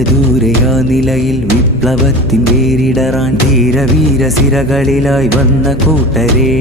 ദൂരെ ദൂരെയാ നിലയിൽ വിപ്ലവത്തിൻ വേരിടറാൻ ധീരവീര സിരകളിലായി വന്ന കൂട്ടരെ.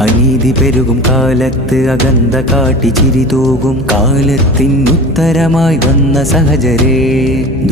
അനീതി പെരുകും കാലത്ത് അകന്ത കാട്ടി ചിരി തൂകും കാലത്തിൻ ഉത്തരമായി വന്ന സഹചരെ.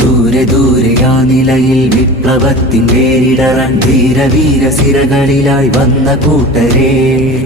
ദൂരെ ദൂരെയാ നിലയിൽ വിപ്ലവത്തിൻ വേരിടറാൻ ധീരവീര സിരകളിലായി വന്ന കൂട്ടരെ.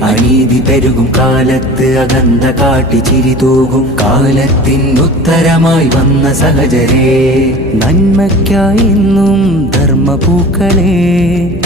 അനീതി പെരുകും കാലത്ത് അകന്ത കാട്ടി ചിരി തൂകും കാലത്തിൻ ഉത്തരമായി വന്ന സഹചരെ. നന്മയ്ക്കായി എന്നും ധർമ്മപൂക്കളെ,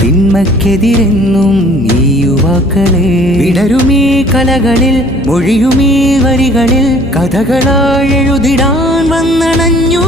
തിന്മയ്ക്കെതിരെന്നും ഈ യുവാക്കളെ. വിടരുമീ കലകളിൽ മൊഴിയുമീ വരികളിൽ കഥകളായെഴുതിടാൻ വന്നണഞ്ഞു.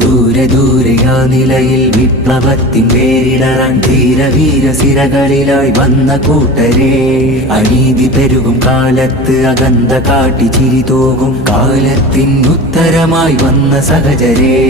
ദൂരെ ദൂരെയാ നിലയിൽ വിപ്ലവത്തിൻ വേരിടറാൻ ധീരവീര സിരകളിലായി വന്ന കൂട്ടരെ. അനീതി പെരുകും കാലത്ത് അകന്ത കാട്ടി ചിരി തൂകും കാലത്തിൻ ഉത്തരമായി വന്ന സഹചരെ.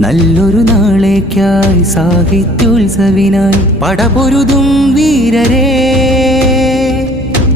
നല്ലൊരു നാളേക്കായി സാഹിത്യോത്സവിനായി പടപൊരുതും വീരരെ.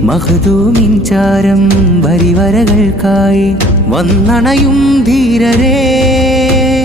മഹ്ദൂമിൻ ചാരം വരിവരകൾക്കായി വന്നണയും ധീരരെ.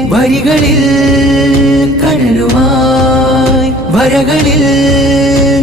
വരികളിൽ കനലുമായി വരകളിൽ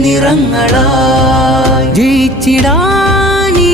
നിറങ്ങളായി ജയിച്ചിടാനീ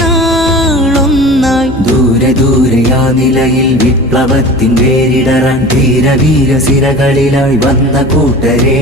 നാളൊന്നായി. ദൂരെ ദൂരെയാ നിലയിൽ വിപ്ലവത്തിൻ വേരിടറാൻ ധീരവീര സിരകളിലായി വന്ന കൂട്ടരെ.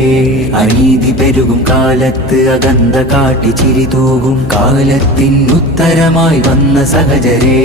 അനീതി പെരുകും കാലത്ത് അകന്ത കാട്ടി ചിരി തൂകും കാലത്തിൻ ഉത്തരമായി വന്ന സഹചരെ.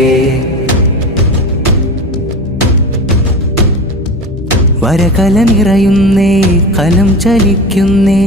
വരകല നിറയുന്നേ കലം ചലിക്കുന്നേ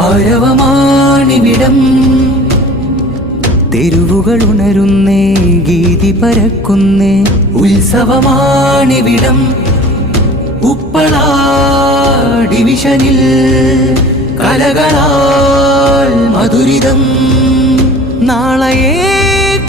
ആരവമാണിവിടം. തെരുവുകൾ ഉണരുന്നേ ഗീതി പരക്കുന്നേ ഉത്സവമാണിവിടം. ഉപ്പള ഡിവിഷനിൽ കലകളാൽ മധുരിതം. നാളെയേ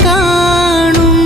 കാണും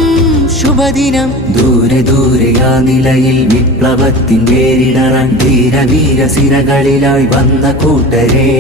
ശുഭദിനം. ദൂരെ ദൂരെയാ നിലയിൽ വിപ്ലവത്തിൻ വേരിടറാൻ ധീരവീര സിരകളിലായി വന്ന കൂട്ടരെ.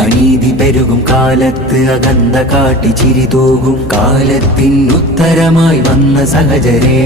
അനീതി പെരുകും കാലത്ത് അകന്ത കാട്ടി ചിരി തൂകും കാലത്തിൻ ഉത്തരമായി വന്ന സഹചരെ.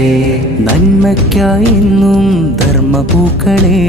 നന്മയ്ക്കായി എന്നും ധർമ്മപൂക്കളെ,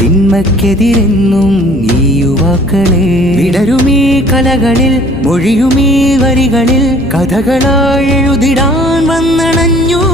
തിന്മയ്ക്കെതിരെന്നും ഈ യുവാക്കളെ. വിടരുമീ കലകളിൽ മൊഴിയുമീ വരികളിൽ കഥകളായെഴുതിടാൻ വന്നണഞ്ഞു.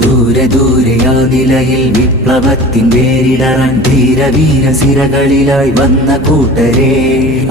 ദൂരെ ദൂരെയാ നിലയിൽ വിപ്ലവത്തിൻ വേരിടറാൻ ധീരവീര സിരകളിലായി വന്ന കൂട്ടരെ.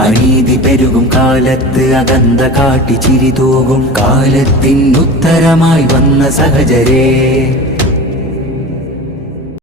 അനീതി പെരുകും കാലത്ത് അകന്ത കാട്ടി ചിരി തൂകും കാലത്തിൻ ഉത്തരമായി വന്ന സഹചരെ.